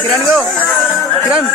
Kiran go Kiran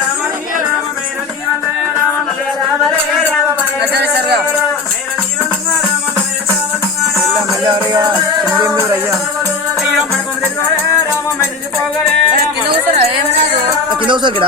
కింద వస్తారు ఇక్కడ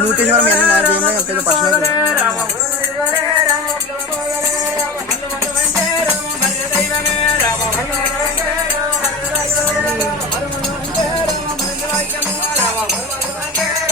న్యూట్రిషన్ వల్ల ఏమైనా పెద్ద పర్సనల్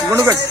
గుండు పెట్టు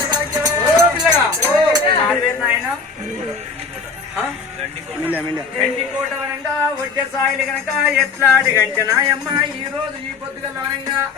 వచ్చే సాయిలు గనక ఎట్లాడి గంటనాయమ్మ ఈ రోజు ఈ పొద్దుగలవనంగా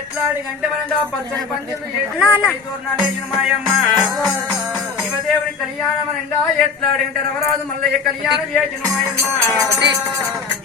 ఎట్లాడి గంట మనంట పచ్చని పందిర్లు మాయమ్మ శివదేవుడి కళ్యాణం అనండా ఎట్లాడి గంట రవరాజు మల్లయ్య కళ్యాణం చేసిన మాయమ్మ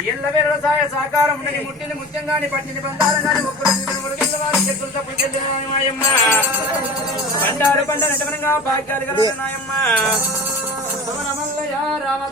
ఎల్ల వేళ సాయ సాకారం ఉండని ముట్టిని ముత్యంగాని పట్టిని బంధారం గాని చెట్టులు తప్పులు చెల్లి మాయమ్మ బండారు బండ నటమనంగా భాగ్యాలు గల నాయమ్మ మల్లయ్య రామ రామ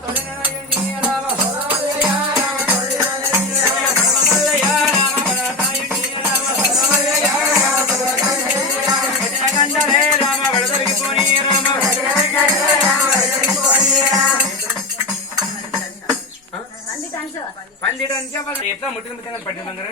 పందిడానికి ఎట్లా ముట్టిన ముత్యంగా పట్టిన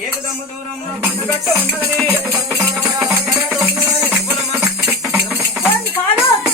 ఏకదమ్మ దూరంలో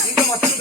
ఇంకా మొత్తం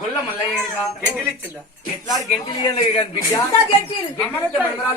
గొల్ల మల్లయ్య గంటిలు ఇచ్చిందా ఎట్లా గంటిలు బిడ్డ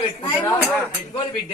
పెట్టుకోవాలి బిడ్డ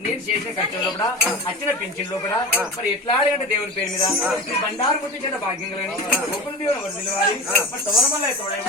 నేను చేసిన ఖర్చు లోపల వచ్చిన పింఛన్ లోపల మరి ఎట్లా అంటే దేవుని పేరు మీద బండారు ముట్టి చేత భాగ్యం కానీ ఒక్కరు దేవుని వర్దిలు వారి మరి తోల మల్లయ్య తోడని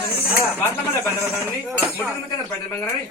బాట్ల మల్లయ్య బండవరాన్ని ముట్టిన ముట్టిన పడ్డ బంగారని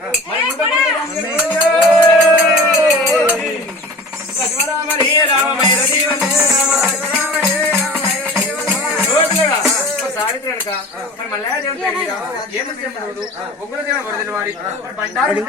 మరి సావిత్రి అనక మరి మల్లయ్య దేవుని పేరు మీద ఏమని చెప్పడు ఒక్కరు దేవుని వర్దిలు వారి బండారు